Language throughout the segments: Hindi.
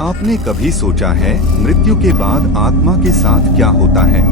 आपने कभी सोचा है मृत्यु के बाद आत्मा के साथ क्या होता है?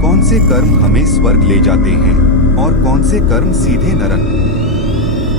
कौन से कर्म हमें स्वर्ग ले जाते हैं और कौन से कर्म सीधे नरक?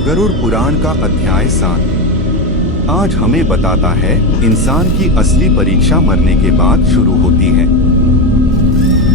गरुड़ पुराण का अध्याय 7 आज हमें बताता है इंसान की असली परीक्षा मरने के बाद शुरू होती है।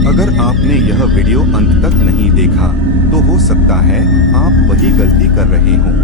अगर आपने यह वीडियो अंत तक नहीं देखा तो हो सकता है आप वही गलती कर रहे हो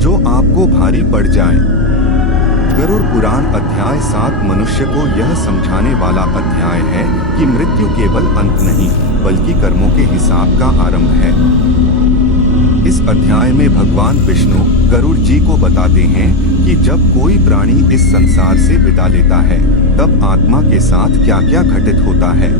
जो आपको भारी पड़ जाए। गरुड़ पुराण अध्याय 7 मनुष्य को यह समझाने वाला अध्याय है कि मृत्यु केवल अंत नहीं बल्कि कर्मों के हिसाब का आरंभ है। इस अध्याय में भगवान विष्णु गरुड़ जी को बताते हैं कि जब कोई प्राणी इस संसार से विदा लेता है तब आत्मा के साथ क्या क्या घटित होता है।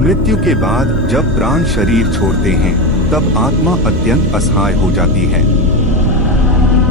मृत्यु के बाद जब प्राण शरीर छोड़ते हैं तब आत्मा अत्यंत असहाय हो जाती है।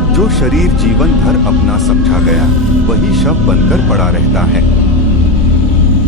जो शरीर जीवन भर अपना समझा गया वही शव बनकर पड़ा रहता है।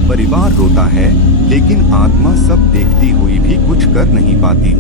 परिवार रोता है लेकिन आत्मा सब देखती हुई भी कुछ कर नहीं पाती।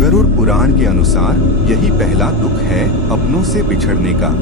गरुड़ पुराण के अनुसार यही पहला दुख है अपनों से बिछड़ने का।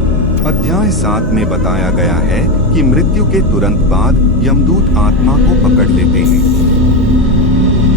अध्याय 7 में बताया गया है कि मृत्यु के तुरंत बाद यमदूत आत्मा को पकड़ लेते हैं।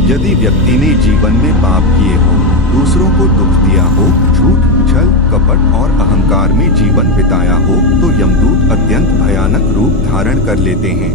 यदि व्यक्ति ने जीवन में पाप किए हो, दूसरों को दुख दिया हो, झूठ, छल, कपट और अहंकार में जीवन बिताया हो तो यमदूत अत्यंत भयानक रूप धारण कर लेते हैं।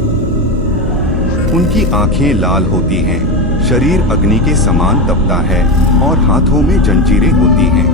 उनकी आंखें लाल होती हैं, शरीर अग्नि के समान तपता है और हाथों में जंजीरें होती हैं।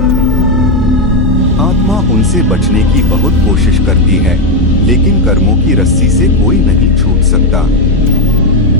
आत्मा उनसे बचने की बहुत कोशिश करती है लेकिन कर्मों की रस्सी से कोई नहीं छूट सकता।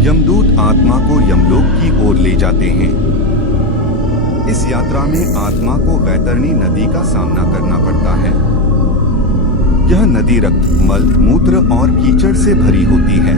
यमदूत आत्मा को यमलोक की ओर ले जाते हैं। इस यात्रा में आत्मा को वैतरणी नदी का सामना करना पड़ता है। यह नदी रक्त, मल, मूत्र और कीचड़ से भरी होती है।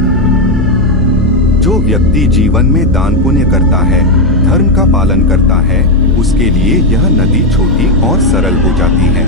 जो व्यक्ति जीवन में दान पुण्य करता है, धर्म का पालन करता है, उसके लिए यह नदी छोटी और सरल हो जाती है।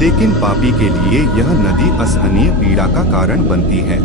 लेकिन पापी के लिए यह नदी असहनीय पीड़ा का कारण बनती है।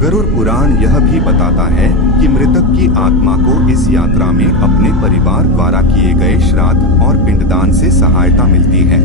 गरुड़ पुराण यह भी बताता है कि मृतक की आत्मा को इस यात्रा में अपने परिवार द्वारा किए गए श्राद्ध और पिंडदान से सहायता मिलती है।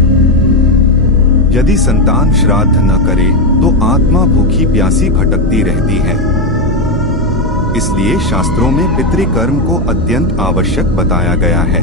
यदि संतान श्राद्ध न करे तो आत्मा भूखी प्यासी भटकती रहती है। इसलिए शास्त्रों में पितृकर्म को अत्यंत आवश्यक बताया गया है।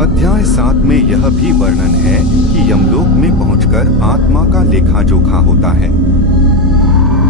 अध्याय 7 में यह भी वर्णन है कि यमलोक में पहुंचकर आत्मा का लेखा जोखा होता है।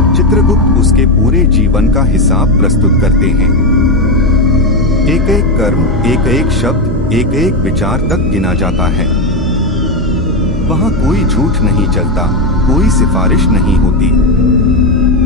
चित्रगुप्त उसके पूरे जीवन का हिसाब प्रस्तुत करते हैं। एक एक कर्म, एक एक शब्द, एक एक विचार तक गिना जाता है। वहाँ कोई झूठ नहीं चलता, कोई सिफारिश नहीं होती।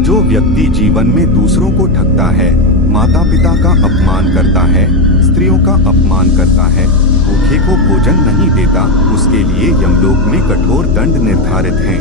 जो व्यक्ति जीवन में दूसरों को ठगता है, माता पिता का अपमान करता है, स्त्रियों का अपमान करता है, भूखे को भोजन नहीं देता, उसके लिए यमलोक में कठोर दंड निर्धारित हैं।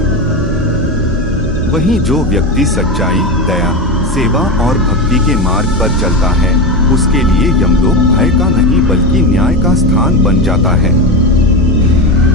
वहीं जो व्यक्ति सच्चाई, दया, सेवा और भक्ति के मार्ग पर चलता है उसके लिए यमलोक भय का नहीं बल्कि न्याय का स्थान बन जाता है।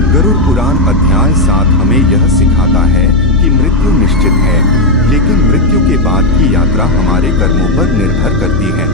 गरुड़ पुराण अध्याय 7 हमें यह सिखाता है कि मृत्यु निश्चित है लेकिन मृत्यु के बाद की यात्रा हमारे कर्मों पर निर्भर करती है।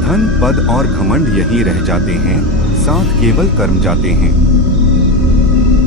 धन, पद और घमंड यहीं रह जाते हैं, साथ केवल कर्म जाते हैं।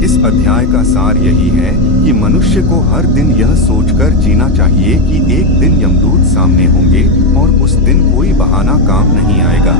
इस अध्याय का सार यही है कि मनुष्य को हर दिन यह सोचकर जीना चाहिए कि एक दिन यमदूत सामने होंगे और उस दिन कोई बहाना काम नहीं आएगा।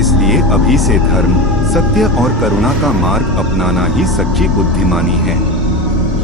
इसलिए अभी से धर्म, सत्य और करुणा का मार्ग अपनाना ही सच्ची बुद्धिमानी है।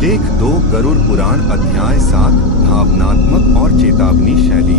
लेख 2 गरुड़ पुराण अध्याय 7 भावनात्मक और चेतावनी शैली।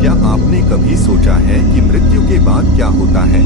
क्या आपने कभी सोचा है कि मृत्यु के बाद क्या होता है?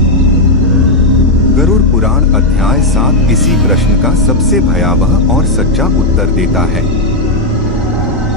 गरुड़ पुराण अध्याय 7 इसी प्रश्न का सबसे भयावह और सच्चा उत्तर देता है।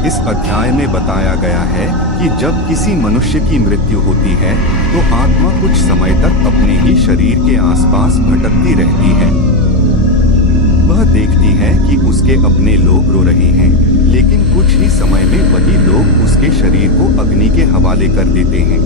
इस अध्याय में बताया गया है कि जब किसी मनुष्य की मृत्यु होती है तो आत्मा कुछ समय तक अपने ही शरीर के आसपास भटकती रहती है। वह देखती है कि उसके अपने लोग रो रहे हैं लेकिन कुछ ही समय में वही लोग उसके शरीर को अग्नि के हवाले कर देते हैं।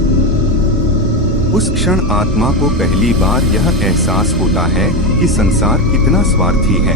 उस क्षण आत्मा को पहली बार यह एहसास होता है कि संसार कितना स्वार्थी है।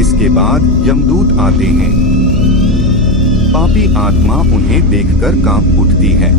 इसके बाद यमदूत आते हैं। पापी आत्मा उन्हें देखकर कांप उठती है।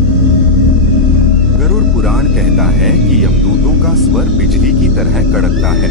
गरुड़ पुराण कहता है कि यमदूतों का स्वर बिजली की तरह कड़कता है।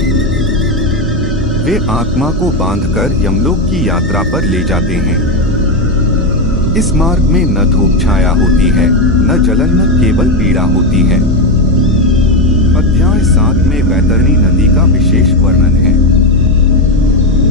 वे आत्मा को बांधकर यमलोक की यात्रा पर ले जाते हैं। इस मार्ग में न धूप छाया होती है, न जलन, न केवल पीड़ा होती है। अध्याय 7 में वैतरणी नदी का विशेष वर्णन है।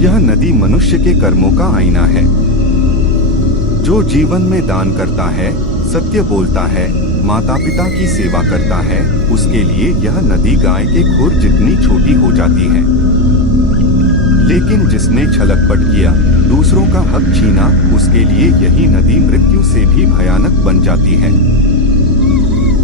यह नदी मनुष्य के कर्मों का आईना है। जो जीवन में दान करता है, सत्य बोलता है, माता पिता की सेवा करता है, उसके लिए यह नदी गाय के खुर जितनी छोटी हो जाती है। लेकिन जिसने छलकपट किया, दूसरों का हक छीना, उसके लिए यही नदी मृत्यु से भी भयानक बन जाती है।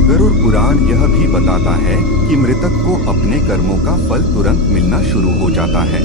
गरुड़ पुराण यह भी बताता है कि मृतक को अपने कर्मों का फल तुरंत मिलना शुरू हो जाता है।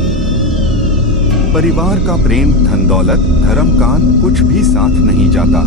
परिवार का प्रेम, धन दौलत, धर्म, कान कुछ भी साथ नहीं जाता।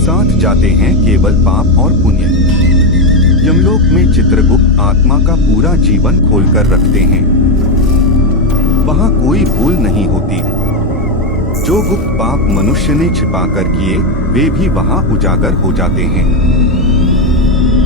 साथ जाते हैं केवल पाप और पुण्य। यमलोक में चित्रगुप्त आत्मा का पूरा जीवन खोलकर रखते हैं। वहाँ कोई भूल नहीं होती। जो गुप्त पाप मनुष्य ने छिपाकर किए, वे भी वहाँ उजागर हो जाते हैं।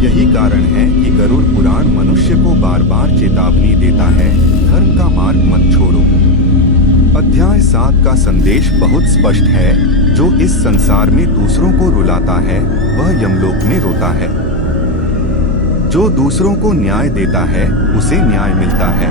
यही कारण है कि गरुड़ पुराण मनुष्य को बार बार चेतावनी देता है, धर्म का मार्ग मत छोड़ो। अध्याय 7 का संदेश बहुत स्पष्ट है। जो इस संसार में दूसरों को रुलाता है, वह यमलोक में रोता है। जो दूसरों को न्याय देता है, उसे न्याय मिलता है।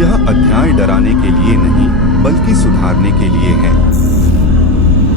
यह अध्याय डराने के लिए नहीं, बल्कि सुधारने के लिए है,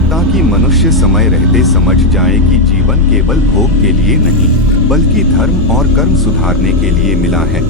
ताकि मनुष्य समय रहते समझ जाए कि जीवन केवल भोग के लिए नहीं, बल्कि धर्म और कर्म सुधारने के लिए मिला है।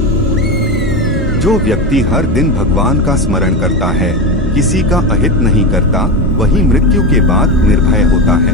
जो व्यक्ति हर दिन भगवान का स्मरण करता है, किसी का अहित नहीं करता, वही मृत्यु के बाद निर्भय होता है।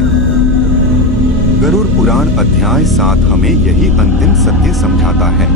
गरुड़ पुराण अध्याय 7 हमें यही अंतिम सत्य समझाता है।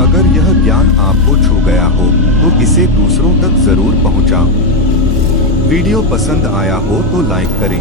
अगर यह ज्ञान आपको छू गया हो, तो इसे दूसरों तक जरूर पहुंचाओ। वीडियो पसंद आया हो तो लाइक करें।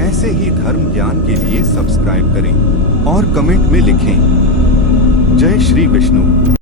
ऐसे ही धर्म ज्ञान के लिए सब्सक्राइब करें और कमेंट में लिखें, जय श्री विष्णु।